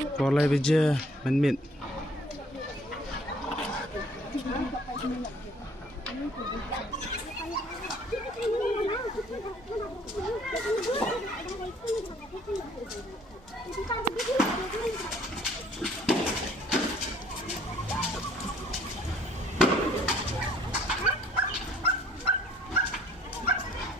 Walay bija min.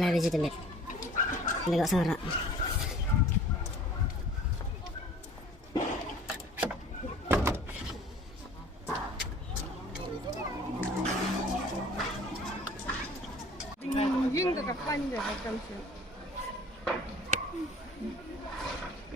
Lah biji temit. Legak sarak.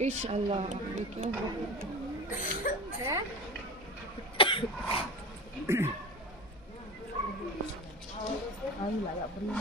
इंशाल्लाह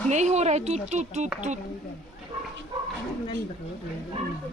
नहीं हो रहा है। तू तू तू तू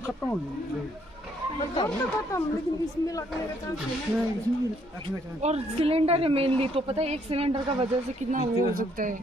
खत्म लेकिन इसमें लगने का चांस है। और सिलेंडर है मेनली, तो पता है एक सिलेंडर का वजह से कितना वो हो सकता है।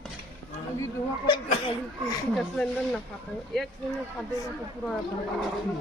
अभी धुआं का सिलेंडर ना खाता है, एक सिलेंडर फाटेगा तो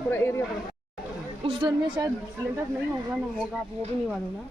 पूरा एरिया पर। उस घर में शायद सिलेंडर नहीं होगा ना होगा, वो भी नहीं मालूम ना।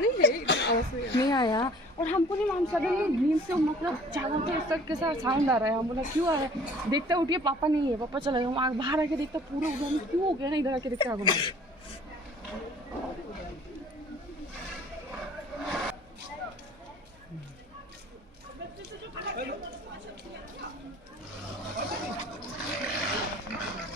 नहीं आया और हमको नहीं मालूम। सडनली नींद से मतलब चारों के इस तक के साथ साउंड आ रहा है। हम बोला क्यों आया, देखते उठिए पापा नहीं है, पापा चला गया। बाहर आके देखते पूरे उधर क्यों हो गया ना, इधर आके देखते आगे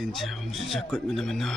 Jinja mesti cakut mana-mana.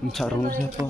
Mencari siapa?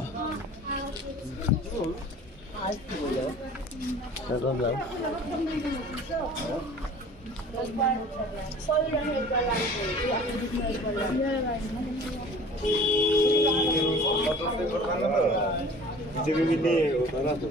BJP भी नहीं होता ना, तो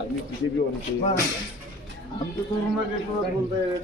आदमी बीजेपी होनी चाहिए। हम तो तुम के बोलते हैं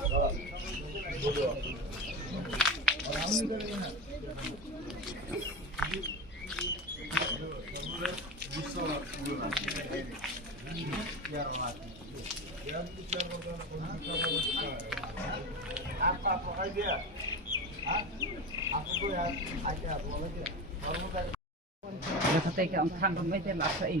Dia kata ikan orang ramai dia lah saya.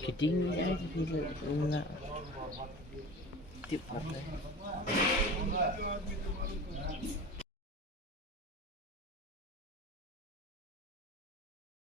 Kiting ni aja bila tip apa.